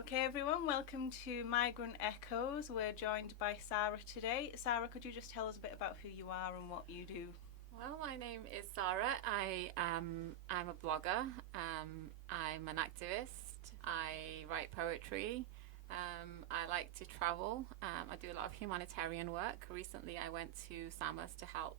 Okay, everyone, welcome to Migrant Echoes. We're joined by Sarah today. Sarah, could you just tell us a bit about who you are and what you do? Well, my name is Sarah. I'm a blogger. I'm an activist. I write poetry. I like to travel. I do a lot of humanitarian work. Recently, I went to Samos to help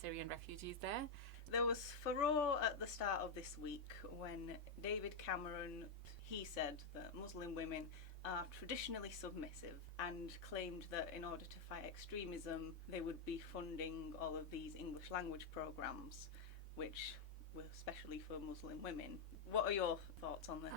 Syrian refugees there. There was furore at the start of this week when David Cameron, he said that Muslim women are traditionally submissive and claimed that in order to fight extremism they would be funding all of these English language programmes which were especially for Muslim women. What are your thoughts on this?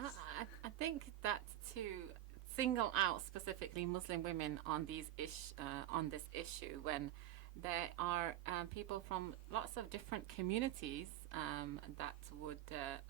I think that to single out specifically Muslim women on on this issue when there are people from lots of different communities that would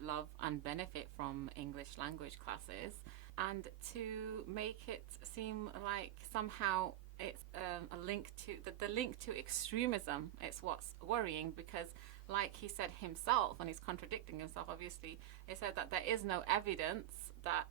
love and benefit from English language classes, and to make it seem like somehow it's a link to the link to extremism. It's what's worrying because, like he said himself, and he's contradicting himself. Obviously, he said that there is no evidence that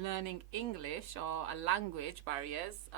learning English or a language barriers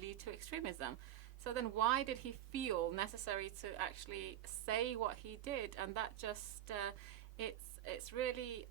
lead to extremism. So then why did he feel necessary to actually say what he did? And that just, it's really,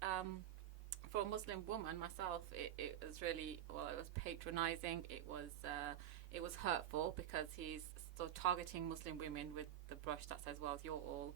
for a Muslim woman, myself, it was really, well, it was patronizing. It was hurtful because he's still targeting Muslim women with the brush that says, well, you're all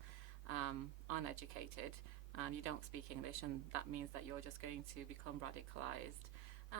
uneducated and you don't speak English, and that means that you're just going to become radicalized.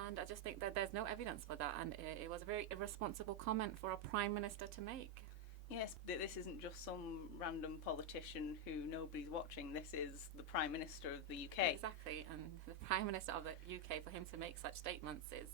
And I just think that there's no evidence for that, and it was a very irresponsible comment for a prime minister to make. Yes, this isn't just some random politician who nobody's watching. This is the Prime Minister of the UK. Exactly, and the Prime Minister of the UK, for him to make such statements is,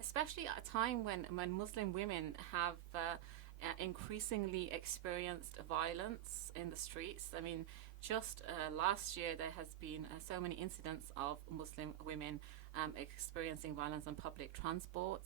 especially at a time when Muslim women have increasingly experienced violence in the streets. I mean, just last year there has been so many incidents of Muslim women experiencing violence on public transport,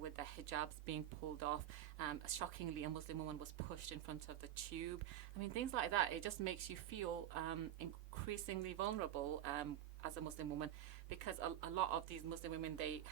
with their hijabs being pulled off. Shockingly, a Muslim woman was pushed in front of the tube. I mean, things like that. It just makes you feel increasingly vulnerable as a Muslim woman, because a lot of these Muslim women, they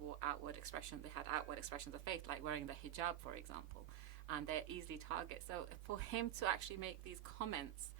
wore outward expression. They had outward expressions of faith, like wearing the hijab, for example, and they're easily targeted. So for him to actually make these comments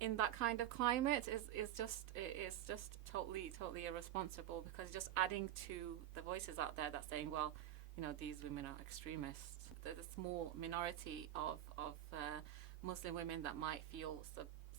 in that kind of climate is just totally irresponsible, because it's just adding to the voices out there that's saying, well, you know, these women are extremists. There's a small minority of Muslim women that might feel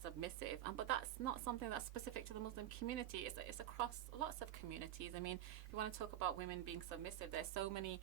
submissive, but that's not something that's specific to the Muslim community. It's across lots of communities. I mean, if you want to talk about women being submissive, there's so many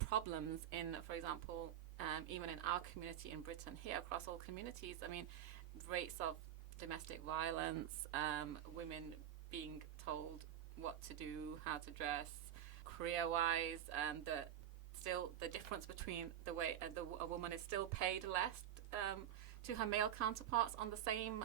problems in, for example, even in our community in Britain here, across all communities. I mean, rates of domestic violence, women being told what to do, how to dress, career-wise, the difference between the way a woman is still paid less to her male counterparts on the same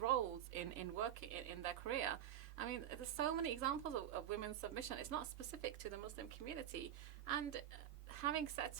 roles in work in their career. I mean, there's so many examples of women's submission. It's not specific to the Muslim community. And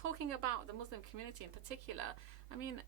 talking about the Muslim community in particular, I mean,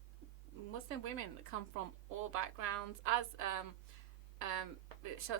Muslim women come from all backgrounds, as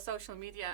social media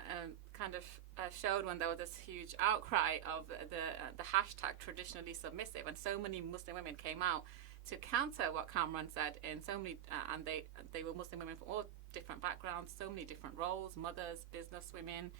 kind of showed when there was this huge outcry of the hashtag traditionally submissive, and so many Muslim women came out to counter what Cameron said in so many, and they were Muslim women from all different backgrounds, so many different roles: mothers, business women,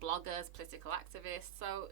bloggers, political activists. So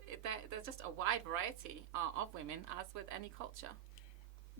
there's just a wide variety of women, as with any culture.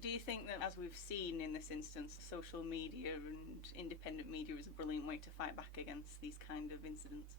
Do you think that, as we've seen in this instance, social media and independent media is a brilliant way to fight back against these kind of incidents?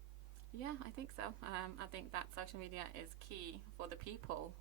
Yeah, I think so. I think that social media is key for the people,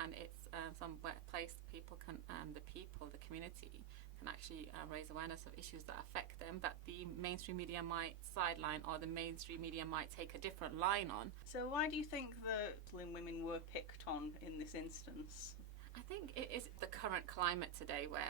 and it's some place people can, the community can actually raise awareness of issues that affect them, that the mainstream media might sideline, or the mainstream media might take a different line on. So why do you think that Muslim women were picked on in this instance? I think it is the current climate today where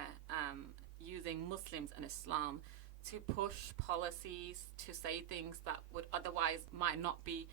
using Muslims and Islam to push policies, to say things that would otherwise might not be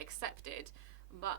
accepted. But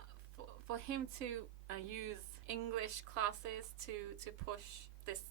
for him to use English classes to push this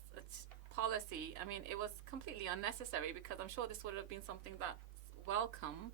policy, I mean, it was completely unnecessary, because I'm sure this would have been something that's welcome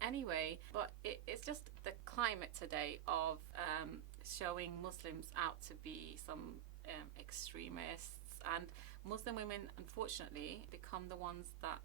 Anyway, but it's just the climate today of showing Muslims out to be some extremists, and Muslim women, unfortunately, become the ones that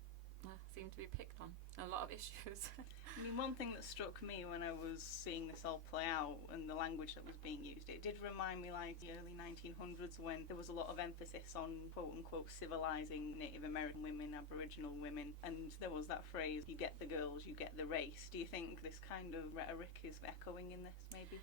seem to be picked on a lot of issues. I mean, one thing that struck me when I was seeing this all play out and the language that was being used, it did remind me like the early 1900s when there was a lot of emphasis on quote-unquote civilizing Native American women, Aboriginal women, and there was that phrase, you get the girls, you get the race. Do you think this kind of rhetoric is echoing in this, maybe?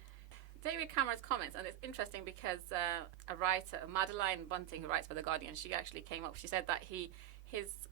David Cameron's comments, and it's interesting because a writer, Madeline Bunting, who writes for The Guardian, she actually came up, she said that his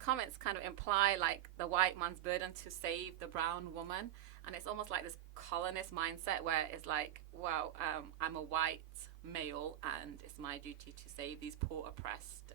comments kind of imply like the white man's burden to save the brown woman, and it's almost like this colonist mindset where it's like, well, I'm a white male and it's my duty to save these poor oppressed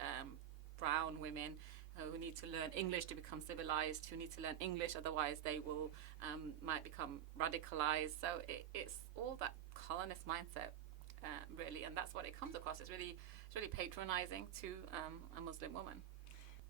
brown women who need to learn English to become civilized, who need to learn English, otherwise they will might become radicalized. So it's all that colonist mindset, really, and that's what it comes across. It's really patronizing to a Muslim woman.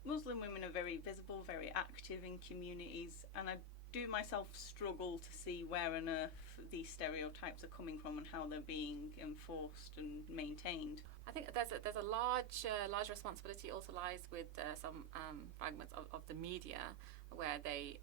Muslim women are very visible, very active in communities, and I do myself struggle to see where on earth these stereotypes are coming from and how they're being enforced and maintained. I think there's a large responsibility also lies with some fragments of the media where they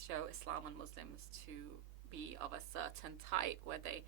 show Islam and Muslims to be of a certain type, where they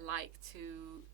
like to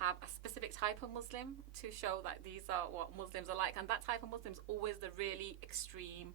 have a specific type of Muslim to show that these are what Muslims are like, and that type of Muslim is always the really extreme,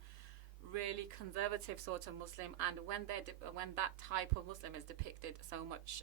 really conservative sort of Muslim. And when that type of Muslim is depicted so much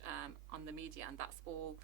on the media, and that's all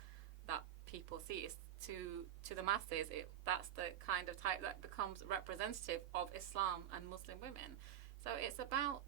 that people see, is to the masses, that's the kind of type that becomes representative of Islam and Muslim women. So it's about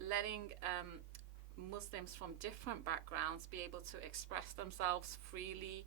letting Muslims from different backgrounds be able to express themselves freely,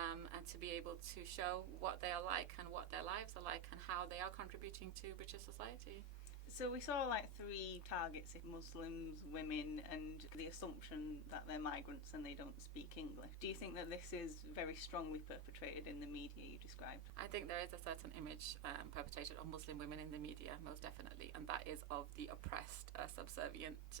and to be able to show what they are like and what their lives are like and how they are contributing to British society. So we saw like 3 targets: Muslims, women, and the assumption that they're migrants and they don't speak English. Do you think that this is very strongly perpetrated in the media you described? I think there is a certain image perpetrated of Muslim women in the media, most definitely, and that is of the oppressed, subservient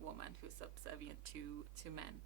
woman who's subservient to men.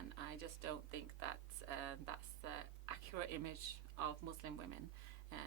And I just don't think that that's the accurate image of Muslim women.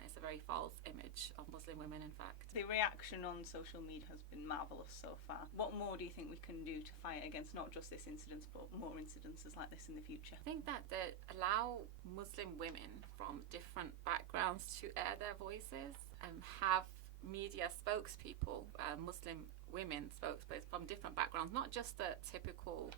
It's a very false image of Muslim women, in fact. The reaction on social media has been marvellous so far. What more do you think we can do to fight against not just this incident, but more incidences like this in the future? I think that they allow Muslim women from different backgrounds to air their voices and have media spokespeople, Muslim women spokespeople from different backgrounds, not just the typical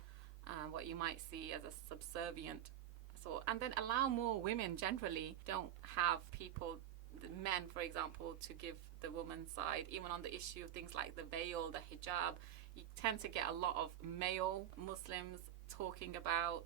what you might see as a subservient sort, and then allow more women generally. Don't have people, the men for example, to give the woman's side, even on the issue of things like the veil, the hijab. You tend to get a lot of male Muslims talking about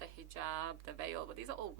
the hijab, the veil, but these are all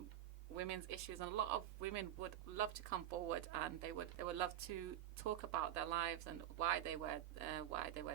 women's issues, and a lot of women would love to come forward, and they would love to talk about their lives and why they wear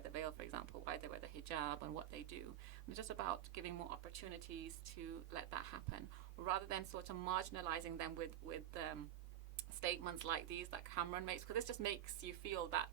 the veil, for example, why they wear the hijab and what they do. And it's just about giving more opportunities to let that happen, rather than sort of marginalizing them with statements like these that Cameron makes, because this just makes you feel that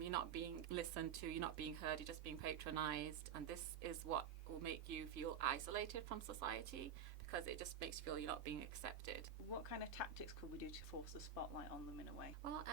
you're not being listened to, you're not being heard, you're just being patronized, and this is what will make you feel isolated from society, because it just makes you feel you're not being accepted. What kind of tactics could we do to force the spotlight on them in a way? Well,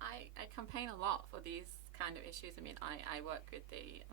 I campaign a lot for these kind of issues. I mean, I work with the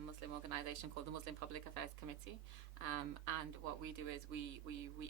Muslim organisation called the Muslim Public Affairs Committee, and what we do is we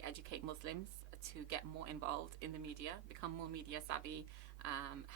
educate Muslims to get more involved in the media, become more media savvy,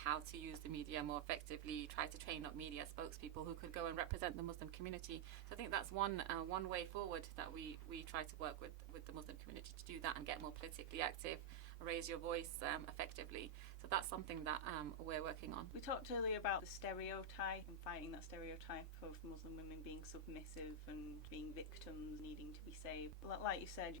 how to use the media more effectively, try to train up media spokespeople who could go and represent the Muslim community. So I think that's one way forward, that we try to work with the Muslim community to do that and get more politically active, raise your voice effectively. So that's something that we're working on. We talked earlier about the stereotype and fighting that stereotype of Muslim women being submissive and being victims, needing to be saved. Like you said,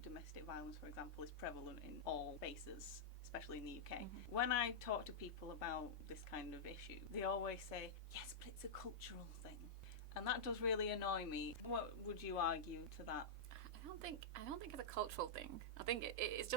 domestic violence, for example, is prevalent in all bases, especially in the UK. Mm-hmm. When I talk to people about this kind of issue, they always say, yes, but it's a cultural thing. And that does really annoy me. What would you argue to that? I don't think it's a cultural thing. I think it's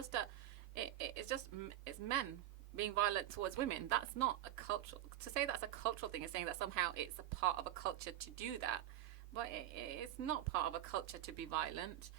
men being violent towards women. That's not a cultural. To say that's a cultural thing is saying that somehow it's a part of a culture to do that, but it's not part of a culture to be violent.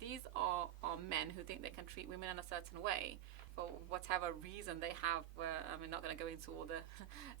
These are men who think they can treat women in a certain way for whatever reason they have. I'm not going to go into all the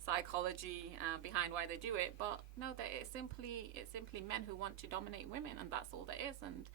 psychology behind why they do it, but no, it's simply men who want to dominate women, and that's all there is, and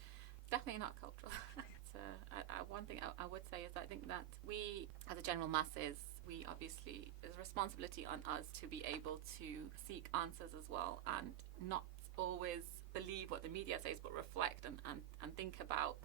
definitely not cultural. One thing I would say is I think that we, as a general masses, we obviously, there's a responsibility on us to be able to seek answers as well, and not always believe what the media says, but reflect and think about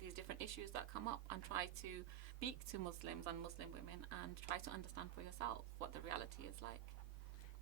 these different issues that come up, and try to speak to Muslims and Muslim women and try to understand for yourself what the reality is like.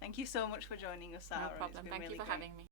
Thank you so much for joining us, Sarah. No problem. Thank you for having me.